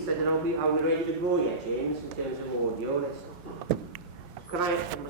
please. I don't know, are we ready to go yet, James, in terms of audio?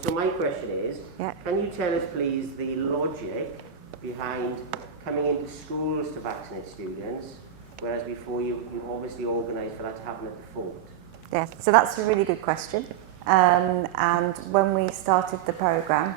So my question is, can you tell us, please, the logic behind coming into schools to vaccinate students, whereas before you obviously organised for that to happen at the fort? Yes, so that's a really good question. And when we started the programme,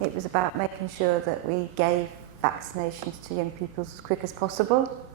it was about making sure that we gave vaccinations to young people as quick as possible.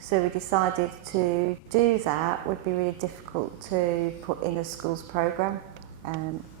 So we decided to do that would be really difficult to put in a school's programme.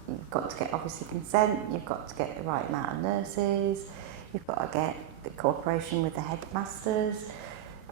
You've got to get obviously consent, you've got to get the right amount of nurses, you've got to get the cooperation with the headmasters.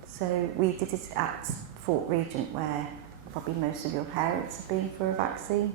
So we did it at Fort Regent, where probably most of your parents have been for a vaccine,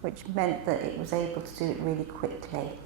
which meant that it was able to do it really quickly.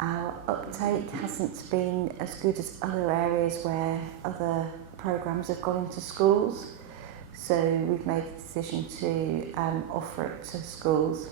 Our uptake hasn't been as good as other areas where other programmes have gone into schools. So we've made the decision to offer it to schools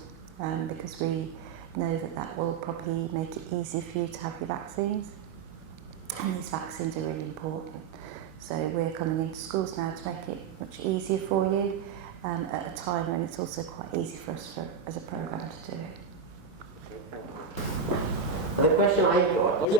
because we know that that will probably make it easy for you to have your vaccines. And these vaccines are really important. So we're coming into schools now to make it much easier for you at a time when it's also quite easy for us as a programme to do it. The question I've got, the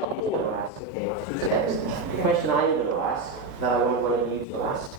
question I'm going to ask, that I want one of you to ask,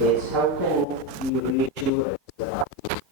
is how can you reassure us that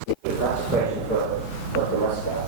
that's a question for Dr. Muscat.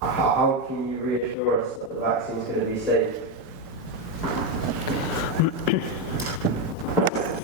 How can you reassure us that the vaccine is going to be safe?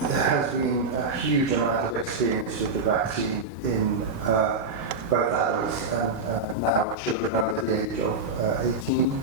There has been a huge amount of experience with the vaccine in both adults and now children under the age of 18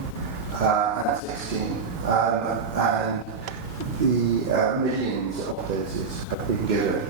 and 16. And the millions of doses have been given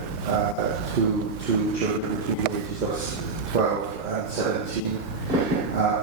to children between the ages of 12 and 17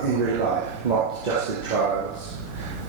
in real life, not just in trials.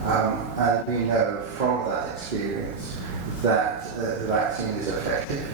And we know from that experience that the vaccine is effective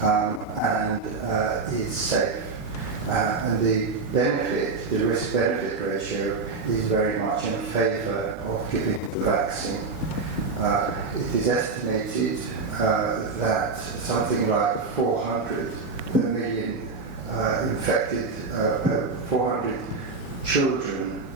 and is safe. And the benefit, the risk-benefit ratio, is very much in favour of giving the vaccine. It is estimated that something like 400 million infected, 400 children,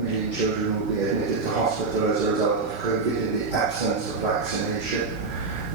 million children will be admitted to hospital as a result of COVID in the absence of vaccination.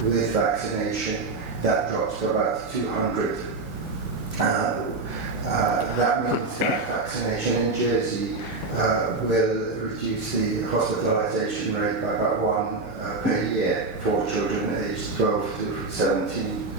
With vaccination, that drops to about 200. That means that vaccination in Jersey will reduce the hospitalisation rate by about 1 per year for children aged 12 to 17.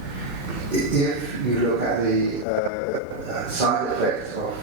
If you look at the side effects of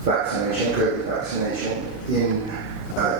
vaccination, COVID vaccination, in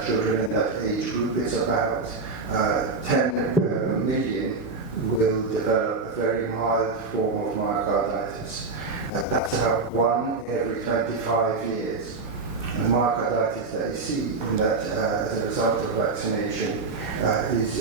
children in that age group, it's about 10 million will develop a very mild form of myocarditis. That's about 1 every 25 years. And the myocarditis that you see in that as a result of vaccination is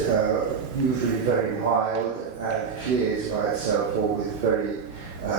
usually very mild and clears by itself or with very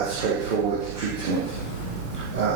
straightforward treatment.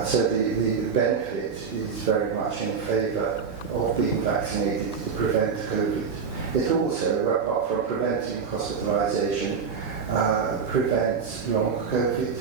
So the benefit is very much in favour of being vaccinated to prevent COVID. It also, apart from preventing hospitalisation, prevents long COVID,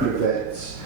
prevents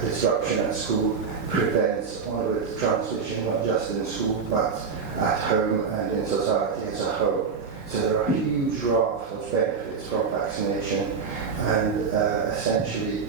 disruption at school, prevents onward transmission, not just in school, but at home and in society as a whole. So there are a huge raft of benefits from vaccination and essentially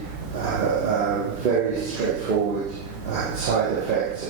very straightforward side effects,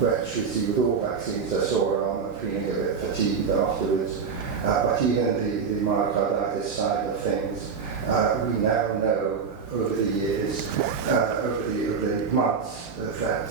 which we see with all vaccines. I sore arm and feeling a bit fatigued afterwards. But even the myocarditis side of things, we now know over the years, over the months, that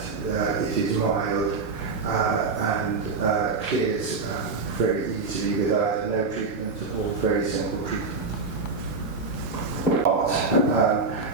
it is mild and clears very easily with either no treatment or very simple treatment.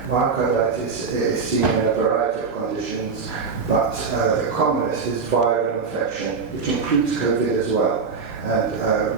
Myocarditis is seen in a variety of conditions, but the commonest is viral infection, which includes COVID as well. And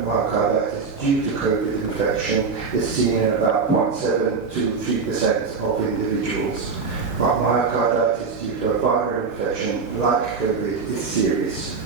myocarditis due to COVID infection is seen in about 0.7 to 3% of individuals. But myocarditis due to a viral infection like COVID is serious.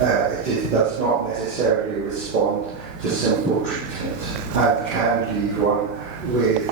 It does not necessarily respond to simple treatment and can leave one with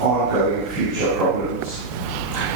ongoing future problems.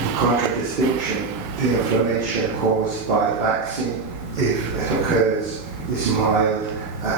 In contradistinction, the inflammation caused by the vaccine, if it occurs, is mild,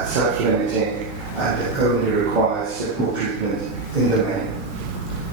self-limiting, and only requires simple treatment in the main.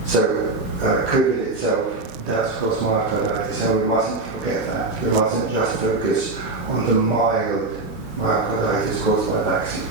So COVID itself does cause myocarditis, and we mustn't forget that. We mustn't just focus on the mild myocarditis caused by vaccine.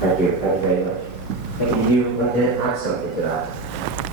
Thank you very much. Do you want to add something to that?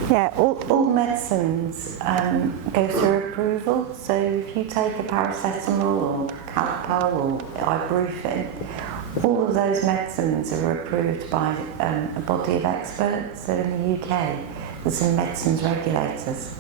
Yeah, all medicines go through approval. So if you take a paracetamol or Calpol or ibuprofen, all of those medicines are approved by a body of experts. So in the UK, there's some medicines regulators,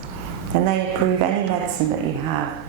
and they approve any medicine that you have.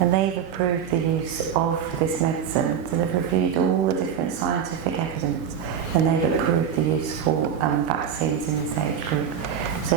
And they've approved the use of this medicine. So they've reviewed all the different scientific evidence, and they've approved the use for vaccines in this age group. So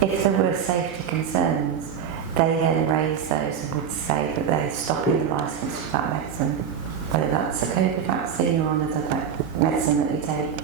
if there were safety concerns, they then raise those and would say that they're stopping the licence for that medicine, whether that's a COVID vaccine or another medicine that you take.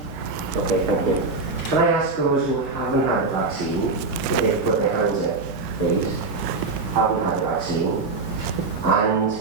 Okay, thank you. Can I ask those who haven't had a vaccine, if they put their hands up, please, haven't had a vaccine, and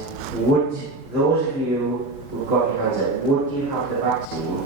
would those of you who've got your hands up, would you have the vaccine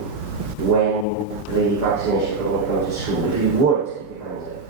when the vaccination program comes to school? If you would, keep your hands up.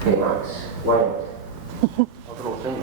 Okay, Max, why not? I can also say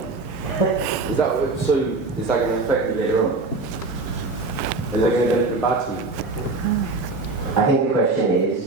that. Is that going to affect me later on? Is that going to go to the battle? I think the question is,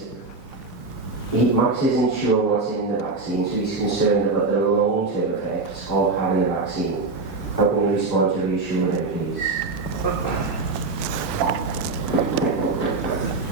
Max isn't sure what's in the vaccine, so he's concerned about the long-term effects of having a vaccine. How can you respond to reassure him, please?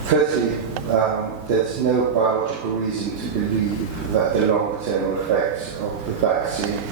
Firstly, there's no biological reason to believe that the long-term effects of the vaccine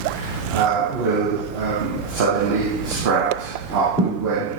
will suddenly sprout up when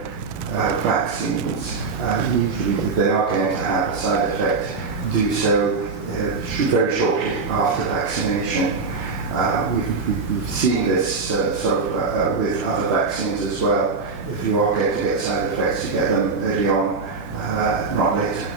vaccines, usually if they are going to have a side effect, do so very shortly after vaccination. We've seen this with other vaccines as well. If you are going to get side effects, you get them early on, not later.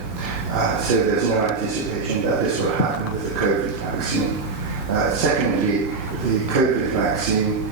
So there's no anticipation that this will happen with the COVID vaccine. Secondly, the COVID vaccine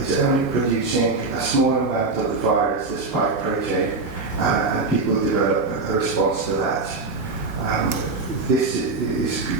is only producing a small amount of the virus, the spike protein, and people develop a response to that. This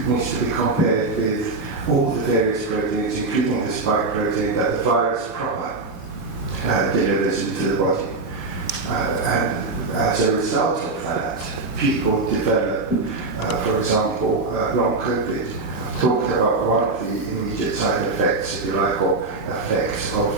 needs to be compared with all the various proteins, including the spike protein, that the virus proper delivers into the body. And as a result of that, people develop, for example, long COVID. I've talked about one of the immediate side effects, if you like, or effects of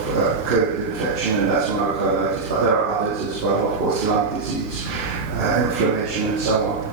COVID infection, and that's myocarditis. But there are others as well, of course, lung disease, inflammation, and so on.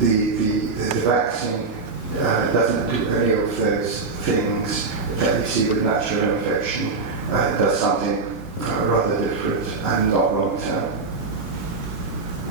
The vaccine doesn't do any of those things that you see with natural infection. It does something rather different and not long term.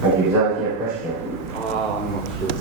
Thank you. Does that answer your question? I'm not sure.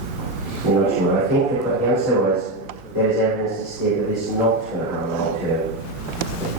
You're not sure. I think the answer was there is evidence to state that it's not going to have a long-term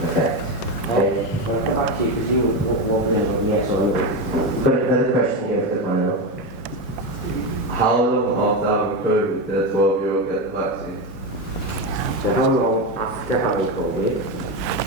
effect. Okay. Well, I'll come back to you because you won't know yes or no. We've got another question here for the panel. How long after having COVID did a 12-year-old get the vaccine? So how long after having COVID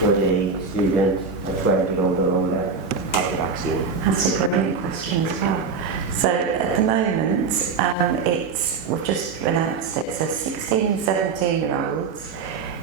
would a student, a 20-year-old or older, have the vaccine? That's a brilliant question as well. So at the moment, we've just announced it. So 16 and 17-year-olds,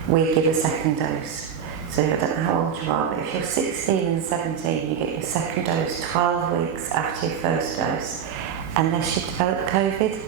we give a second dose. So I don't know how old you are, but if you're 16 and 17, you get your second dose 12 weeks after your first dose, unless you develop COVID.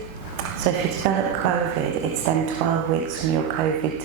So if you develop COVID, it's then 12 weeks from your COVID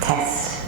test.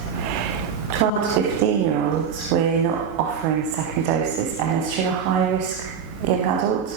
12 to 15-year-olds, we're not offering second doses unless you're a high-risk young adult.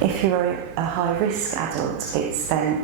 If you're a high-risk adult, it's then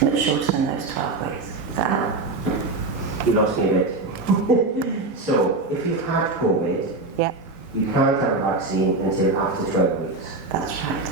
much shorter than those 12 weeks. Does that help? You lost me a bit. So, if you've had COVID, Yeah, you can't have a vaccine until after 12 weeks. that's right.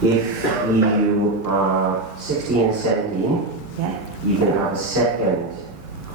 If you are 16 and 17, Yeah, you can have a second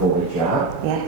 COVID jab, Yeah,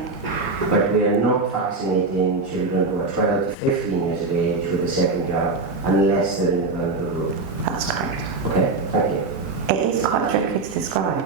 but we are not vaccinating children who are 12 to 15 years of age with the second jab unless they're in the vulnerable group. that's correct. Okay, thank you. It is quite tricky to describe.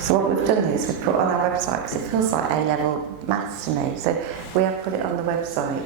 So what we've done is we've put on our website, because it feels like A-level maths to me, so we have put it on the website,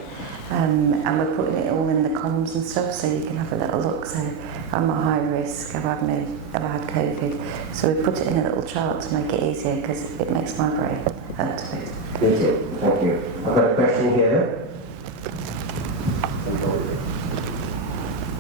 and we're putting it all in the comms and stuff, so you can have a little look. So I'm at high risk, have I had COVID? So we put it in a little chart to make it easier, because it makes my brain hurt a bit. Me too, thank you. I've got a question here.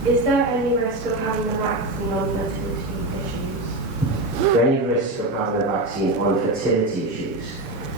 Is there any risk of having the vaccine on fertility issues? Is there any risk of having a vaccine on fertility issues?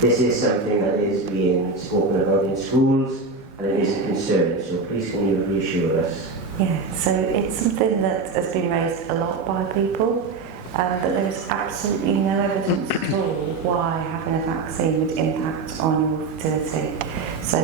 This is something that is being spoken about in schools, and it is a concern, so please can you reassure us? Yeah, so it's something that has been raised a lot by people, but there is absolutely no evidence at all why having a vaccine would impact on your fertility. So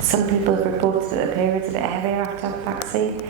some people have reported that the periods are a bit heavier after having a vaccine,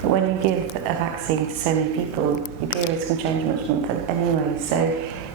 but when you give a vaccine to so many people, your periods can change much more anyway. So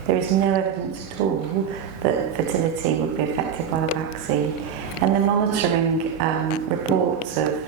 there is no evidence at all that fertility would be affected by the vaccine. And they're monitoring reports of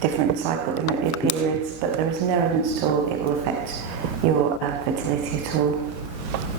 different cycles, there might be periods, but there is no evidence at all it will affect your fertility at all.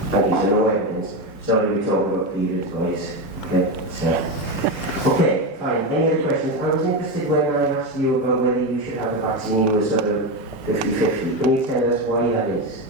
Thank you, so no evidence. Sorry, we're talking about periods, guys. Okay, so. Okay, fine. Any other questions? I was interested when I asked you about whether you should have a vaccine, you were sort of 50-50. Can you tell us why that is?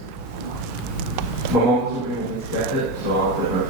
My mom was going to get it, so I don't know.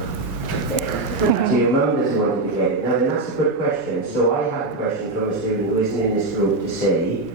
So your mum doesn't want you to get it. Now then, that's a good question. So I had a question from a student who isn't in this group to say,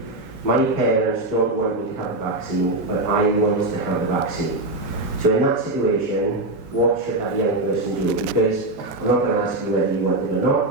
my parents don't want me to have a vaccine, but I want to have a vaccine. So in that situation, what should that young person do? Because I'm not going to ask you whether you want it or not,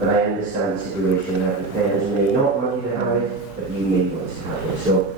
but I understand the situation that the parents may not want you to have it, but you may want to have it. So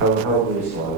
how do you respond?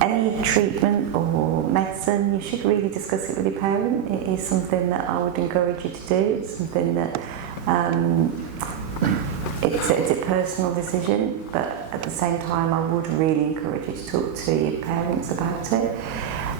Any treatment or medicine, you should really discuss it with your parent. It is something that I would encourage you to do. It's something that it's a personal decision, but at the same time I would really encourage you to talk to your parents about it.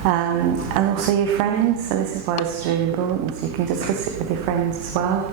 And also your friends, so this is why this is really important, so you can discuss it with your friends as well.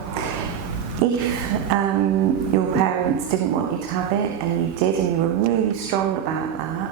If your parents didn't want you to have it and you did, and you were really strong about that,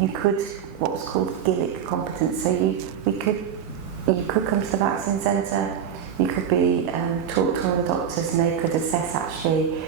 you could, what was called Gillick competence, so you could come to the vaccine centre, you could be talked to one of the doctors, and they could assess actually,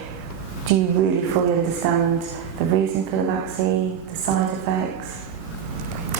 do you really fully understand the reason for the vaccine, the side effects,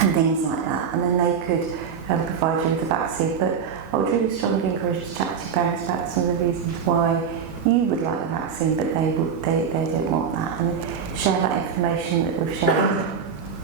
and things like that, and then they could provide you with the vaccine. But I would really strongly encourage you to chat to your parents about some of the reasons why you would like the vaccine, but they don't want that, and share that information that we've shared.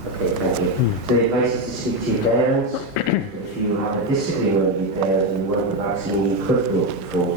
Okay, thank you. So the advice is to speak to your parents. If you have a disagreement with your parents and you want the vaccine, you could go to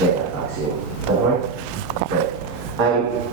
get that vaccine. Is that right? Okay.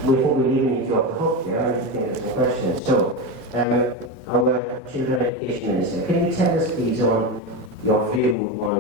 We think we're leaving you to off the hook here. I think there's some questions. So, our Children Education Minister, can you tell us please on your view on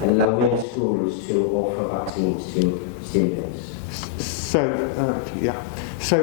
allowing schools to offer vaccines to students? So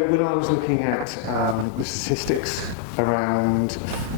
when I was looking at the statistics around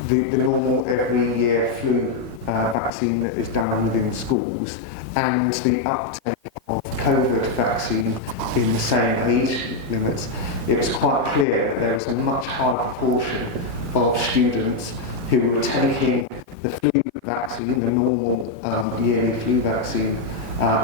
the normal every year flu vaccine that is done within schools and the uptake of COVID vaccine in the same age limits, it was quite clear that there was a much higher proportion of students who were taking the flu vaccine, the normal yearly flu vaccine,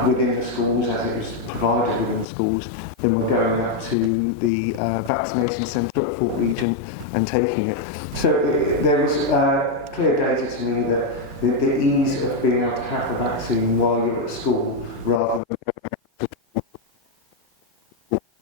within the schools as it was provided within the schools, then we're going up to the vaccination centre at Fort Regent and taking it. So there was clear data to me that the ease of being able to have the vaccine while you're at school rather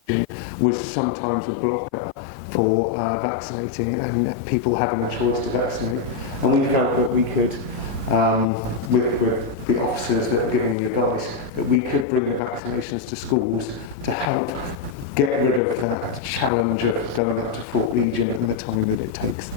than was sometimes a blocker for vaccinating and people having a choice to vaccinate. And we felt that we could, with the officers that are giving the advice, that we could bring the vaccinations to schools to help get rid of that challenge of going up to Fort Regent and the time that it takes.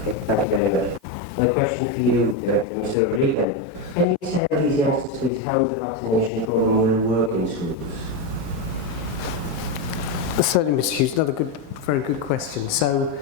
Okay, thank you very much. My question for you, Mr. Regan, can you tell these youngsters please how the vaccination programme will work in schools? Certainly, Mr. Hughes, another very good question. So,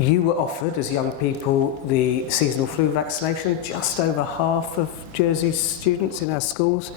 you were offered, as young people, the seasonal flu vaccination. Just over half of Jersey's students in our schools,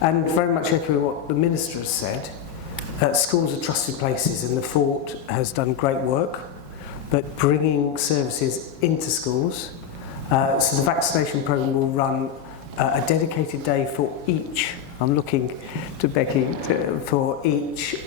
and very much echoing what the Minister has said, schools are trusted places, and the Fort has done great work, but bringing services into schools. So the vaccination programme will run a dedicated day for each, I'm looking to Becky, for each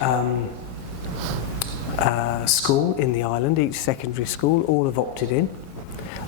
school in the island, each secondary school. All have opted in.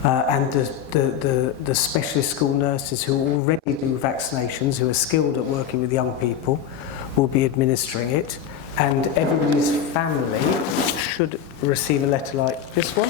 And the specialist school nurses who already do vaccinations, who are skilled at working with young people, will be administering it. And everybody's family should receive a letter like this one,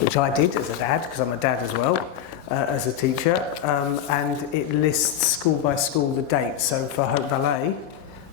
which I did as a dad, because I'm a dad as well, as a teacher, and it lists school by school the date. So for Haute Vallée,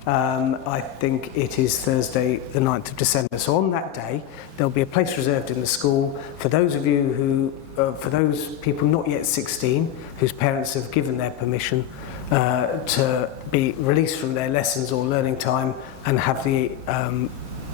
I think it is Thursday the 9th of December. So on that day, there'll be a place reserved in the school for those of you who, for those people not yet 16, whose parents have given their permission to be released from their lessons or learning time and have the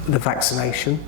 vaccination.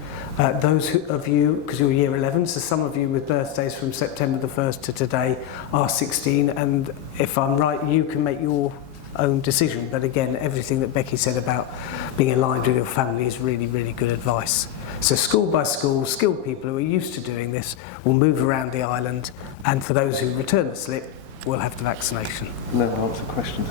Those of you, because you're year 11, so some of you with birthdays from September the 1st to today are 16, and if I'm right, you can make your own decision. But again, everything that Becky said about being aligned with your family is really, really good advice. So school by school, skilled people who are used to doing this will move around the island, and for those who return the slip, will have the vaccination. And then I'll answer questions.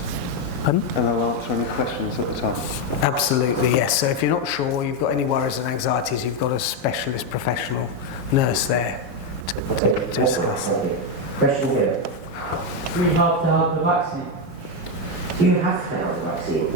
Pardon? And I'll answer any questions at the time. Absolutely, yes. So if you're not sure, you've got any worries and anxieties, you've got a specialist professional nurse there to discuss. Question here. Do we have to have the vaccine? Do you have to have the vaccine?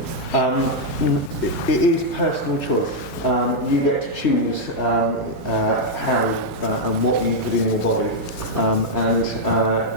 It is personal choice. You get to choose how and what you put in your body, and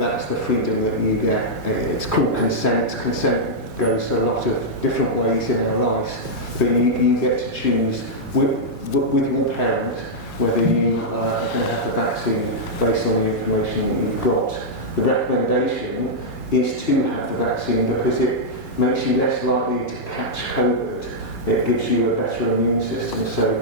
that's the freedom that you get. It's called consent. Consent goes a lot of different ways in our lives, but you get to choose with your parent whether you are going to have the vaccine based on the information that you've got. The recommendation is to have the vaccine because it makes you less likely to catch COVID. It gives you a better immune system. So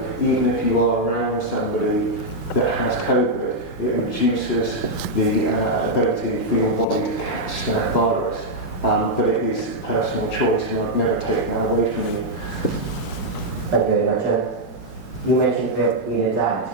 even if you are around somebody that has COVID, it reduces the ability for your body to catch that virus. But it is personal choice, and I've never taken that away from you. Thank you very much. You mentioned about being a dad.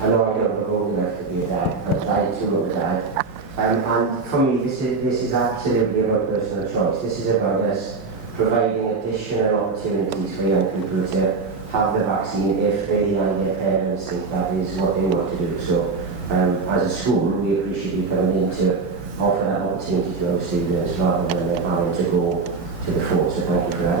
I know I don't look old enough to be a dad, but I too am a dad. And for me, this is absolutely about personal choice. This is about us providing additional opportunities for young people to have the vaccine if they and their parents think that is what they want to do. So, as a school, we appreciate you coming in to offer that opportunity to our students rather than them having to go to the fort. So thank you for that.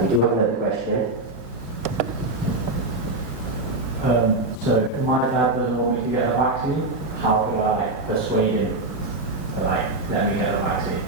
We do have another question. So if my dad doesn't want me to get the vaccine, how do I persuade him to let me get the vaccine?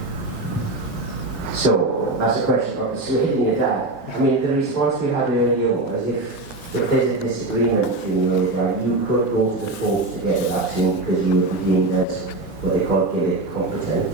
So that's a question about persuading your dad. I mean, the response we had earlier was if there's a disagreement between you, you could go to the fort to get the vaccine because you would be deemed as what they call give it competent.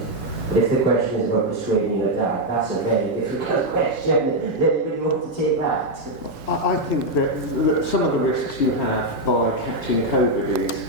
But if the question is about persuading your dad, that's a very difficult question. Does anybody want to take that? I think that some of the risks you have by catching COVID is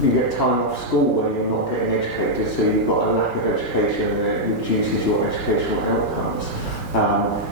you get time off school when you're not getting educated, so you've got a lack of education and it reduces your educational outcomes.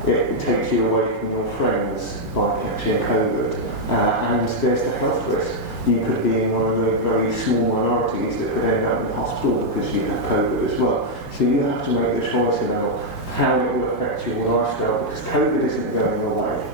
It takes you away from your friends by catching COVID, and there's the health risk. You could be in one of the very small minorities that could end up in hospital because you have COVID as well. So you have to make the choice about how it will affect your lifestyle, because COVID isn't going away.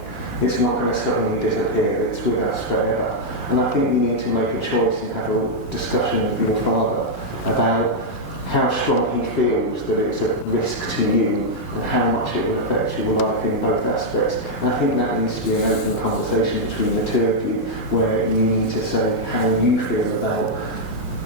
It's not going to suddenly disappear. It's with us forever. And I think you need to make a choice and have a discussion with your father about how strong he feels that it's a risk to you and how much it will affect your life in both aspects. And I think that needs to be an open conversation between the two of you, where you need to say how you feel about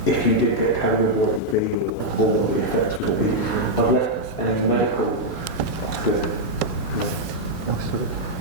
if you did get COVID, what it would be, or what the effects would be. I've left any medical.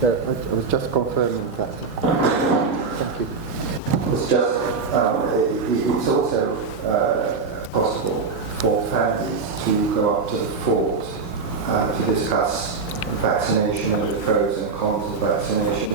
I was just confirming that. Thank you. It's just, it's also possible for families to go up to the fort to discuss vaccination and the pros and cons of vaccination.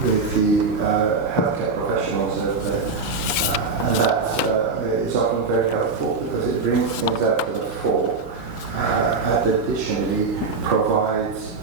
with the healthcare professionals, and that is often very helpful because it brings things out to the fore, and additionally provides,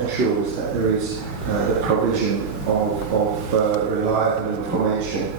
ensures that there is the provision of reliable information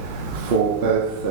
for both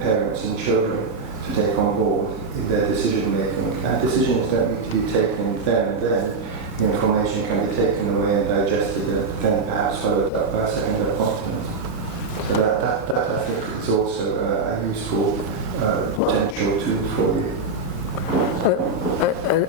parents and children to take on board in their decision making. And decisions don't need to be taken then and then. The information can be taken away and digested and then perhaps followed up by a second appointment. So that I think is also a useful potential tool for you.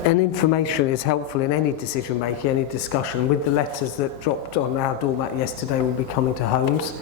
And information is helpful in any decision making, any discussion. With the letters that dropped on our doormat yesterday will be coming to homes.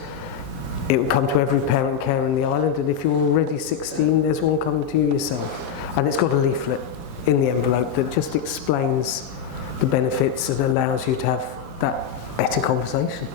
It will come to every parent care in the island, and if you're already 16, there's one coming to you yourself. And it's got a leaflet in the envelope that just explains the benefits and allows you to have that better conversation.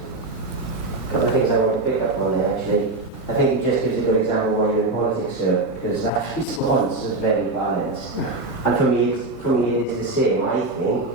A couple of things I want to pick up on there actually. I think it just gives a good example of why you're in politics, sir, because that response was very balanced. And for me it is the same. I think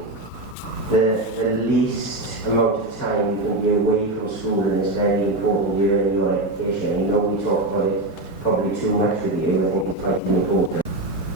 the least amount of time you can be away from school is very important during your education. And you know we talk about it probably too much with you. I think it's quite important.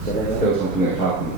So that's Still something that happened.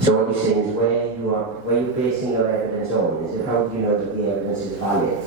So what you're saying is where you're basing your evidence on, is it how do you know that the evidence is valid?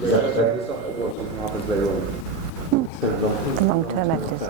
Is that correct? Something happens later on. The long-term evidence.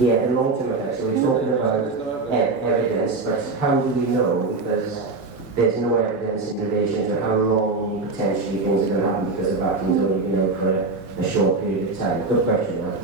Yeah, the long-term effects. So we're talking about evidence, but how do we know? Because there's no evidence in relation to how long potentially things are going to happen because the vaccine's only been out for a short period of time. Good question, Alex.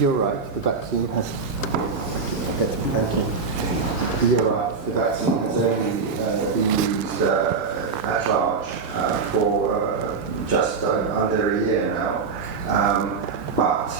You're right, the vaccine has... You're right, the vaccine has only been used at large for just under a year now. But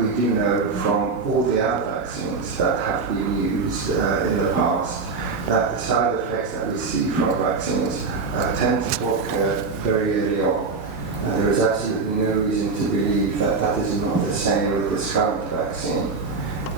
we do know from all the other vaccines that have been used in the past that the side effects that we see from vaccines tend to occur very early on. And there is absolutely no reason to believe that that is not the same with this current vaccine.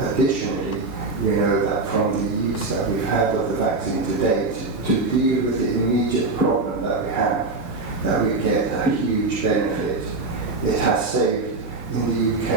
Additionally, we know that from the use that we've had of the vaccine to date, to deal with the immediate problem that we have, that we get a huge benefit. It has saved in the UK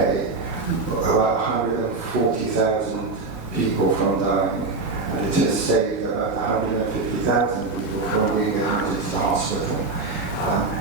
about 140,000 people from dying, and it has saved about 150,000 people from being admitted to the hospital.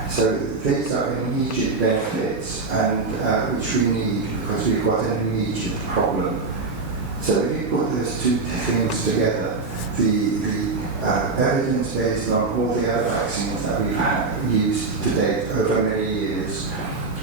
So these are immediate benefits, and which we need because we've got an immediate problem. So if you put those two things together, the evidence based on all the other vaccines that we've used to date over many years,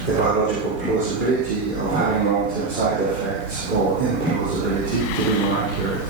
the biological plausibility of having long-term side effects or implausibility, to be more accurate,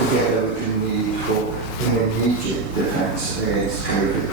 together with the need for an immediate defense against COVID,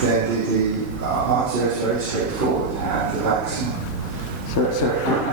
then the answer is very straightforward: have the vaccine. So I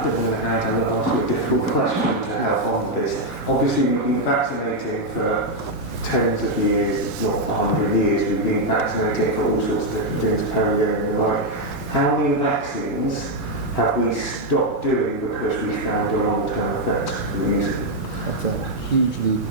don't want to ask you a difficult question to have on this. Obviously, we've been vaccinating for tens of years, not 100 years. We've been vaccinating for all sorts of different things, polio and the like. How many vaccines have we stopped doing because we found a long-term effect of using? That's a hugely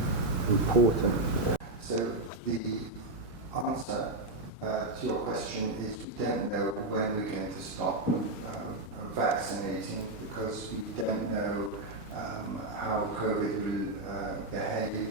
important. So the answer to your question is we don't know when we're going to stop vaccinating because we don't know how COVID will behave,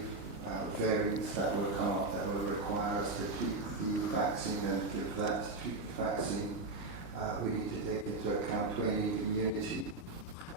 variants that will come up that will require us to tweak the vaccine, and with that tweaked vaccine we need to take into account waning immunity.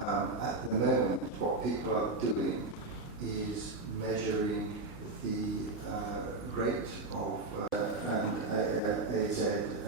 At the moment, what people are doing is measuring the rate of AZ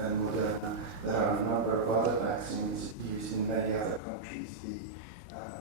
and Moderna. There are a number of other vaccines used in many other countries.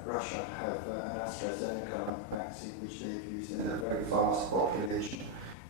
Russia have an AstraZeneca vaccine which they've used in a very vast population.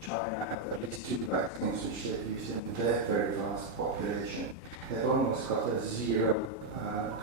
China have at least 2 vaccines which they've used in their very vast population. They've almost got a zero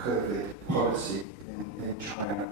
COVID policy in China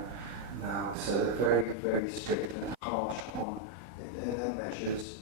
now, so they're very, very strict and harsh on their measures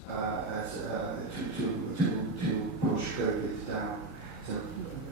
to push COVID down. So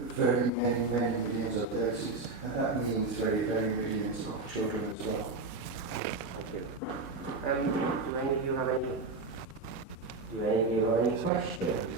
very many millions of doses, and that means very millions of children as well. Thank you. Do any of you have any questions?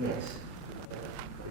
Yes.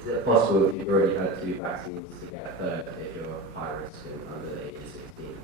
Is it possible if you've already had 2 vaccines to get a third if you're high risk and under the age of 16?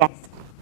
Yes.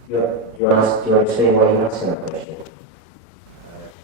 Do you want to explain why you're asking that question?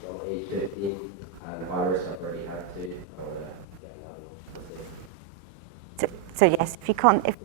From age 15 and high risk, I've already had 2. I want to get another one. So yes, if you're on our list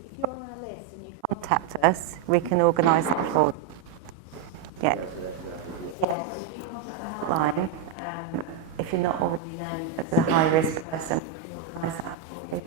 and you contact us, we can organise that for you. Yeah. Yes. If you contact the hotline, if you're not already known as a high risk person, we can organise that for you.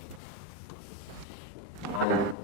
And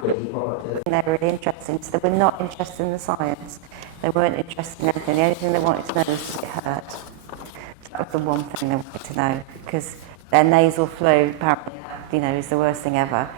could he pop up to the... They're really interesting. So they were not interested in the science. They weren't interested in anything. The only thing they wanted to know was to get hurt. So that was the one thing they wanted to know, because their nasal flow apparently, is the worst thing ever.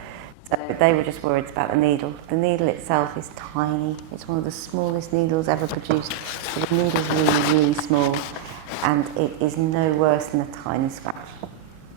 So they were just worried about the needle. The needle itself is tiny. It's one of the smallest needles ever produced. So the needle's really, really small, and it is no worse than a tiny scratch.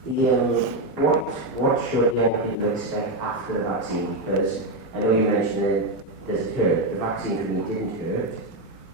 What should young people expect after the vaccine? Because I know you mentioned that there's a hurt. The vaccine for me didn't hurt,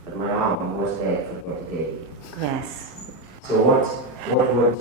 but my arm was dead for about a day. Yes. So what would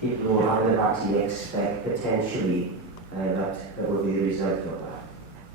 people who have the vaccine expect potentially that would be the result of that?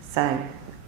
So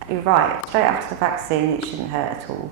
you're right. Straight after the vaccine, it shouldn't hurt at all.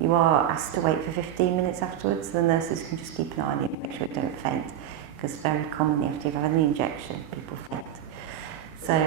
You are asked to wait for 15 minutes afterwards, so the nurses can just keep an eye on you and make sure you don't faint, because very commonly after you've had an injection, people faint. So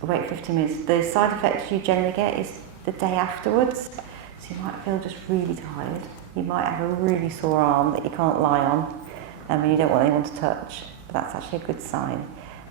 wait 15 minutes. The side effects you generally get is the day afterwards. So you might feel just really tired. You might have a really sore arm that you can't lie on, and you don't want anyone to touch. But that's actually a good sign.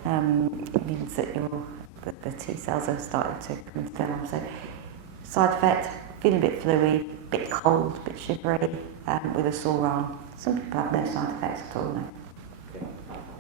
It means that the T cells are starting to come down. So side effect, feeling a bit fluey, a bit cold, a bit shivery, with a sore arm. Some people have no side effects at all. No.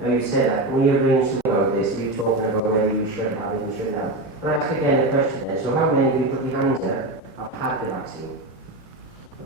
Now you said that when you're doing something about this, you're talking about whether you should have it and shouldn't have. But ask again the question then. So how many of you put your hands up have had the vaccine?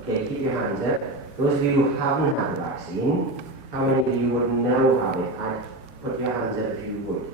Okay, keep your hands up. Those of you who haven't had the vaccine, how many of you would now have it? And put your hands up if you would.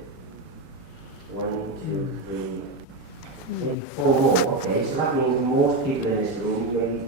1, 2, 3, maybe 4 more. Okay, so that means most people in this room, maybe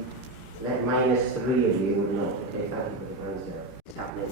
-3 of you would not. Okay, thank you for the hands up. It's happening.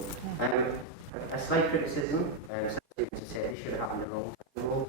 A slight criticism, some students have said it should have happened a long time ago,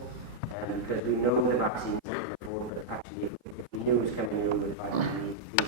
because we know the vaccine's not before, but actually if we knew it was coming in with vitamin E,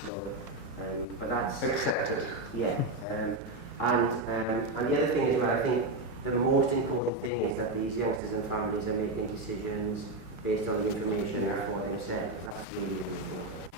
but that's Accepted. yeah. And the other thing is, well, I think the most important thing is that these youngsters and families are making decisions based on the information and what they've said. That's really, really important.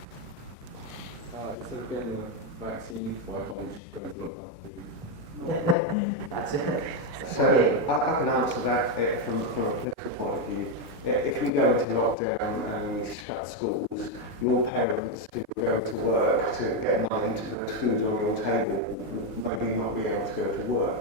Instead of getting the vaccine, why can't we just go and look up the... That's it. So I can answer that from a political point of view. If we go into lockdown and we shut schools, your parents who go to work to get money to put food on your table maybe not be able to go to work.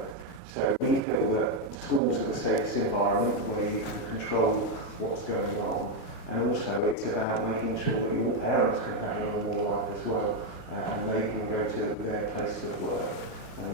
So we feel that schools are the safest environment where you can control what's going on. And also it's about making sure that your parents can have a normal life as well, and they can go to their place of work. And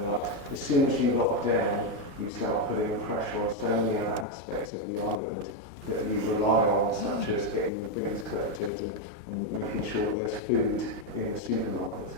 as soon as you lock down, you start putting pressure on so many other aspects of the island that you rely on, such as getting the bins collected and making sure there's food in the supermarket.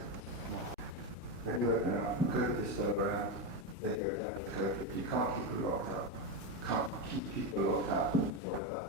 When you're COVID is still around, they go down with COVID. You can't keep people locked up. Can't keep people locked up forever.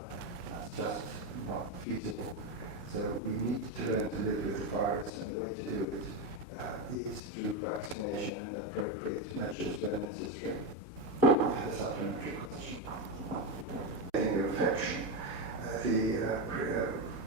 That's just not feasible. So we need to learn to live with the virus, and the way to do it is through vaccination and appropriate measures when necessary. I had a supplementary question. Infection. The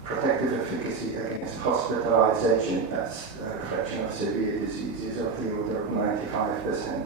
protective efficacy against hospitalization, that's a reflection of severe diseases, of the order of 95%.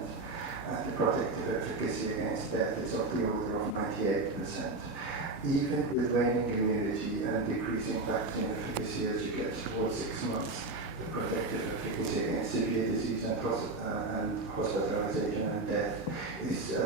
The protective efficacy against death is of the order of 98%. Even with waning immunity and decreasing vaccine efficacy as you get towards 6 months, the protective efficacy against severe disease and hospitalization and death is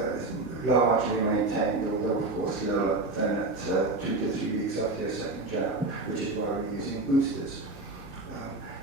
largely maintained, although of course lower than at 2 to 3 weeks after your second jab, which is why we're using boosters.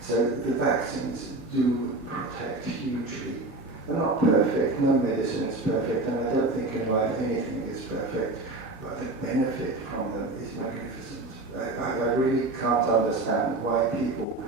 So the vaccines do protect hugely. They're not perfect, no medicine is perfect, and I don't think in life anything is perfect, but the benefit from them is magnificent. I really can't understand why people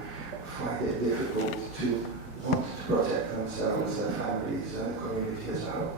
find it difficult to want to protect themselves, their families and the community as a whole.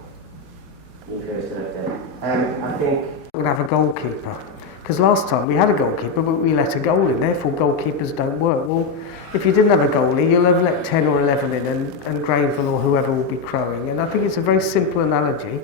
I think We're going to have a goalkeeper. Because last time we had a goalkeeper, but we let a goal in, therefore goalkeepers don't work. Well, if you didn't have a goalie, you'll have let 10 or 11 in, and Granville or whoever will be crowing. And I think it's a very simple analogy.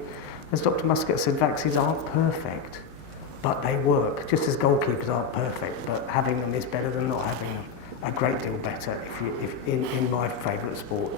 As Dr. Muscat said, vaccines aren't perfect, but they work. Just as goalkeepers aren't perfect, but having them is better than not having them. A great deal better if in my favourite sport.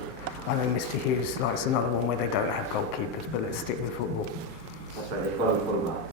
I know Mr. Hughes likes another one where they don't have goalkeepers, but let's stick with football. that's right, they follow fullback.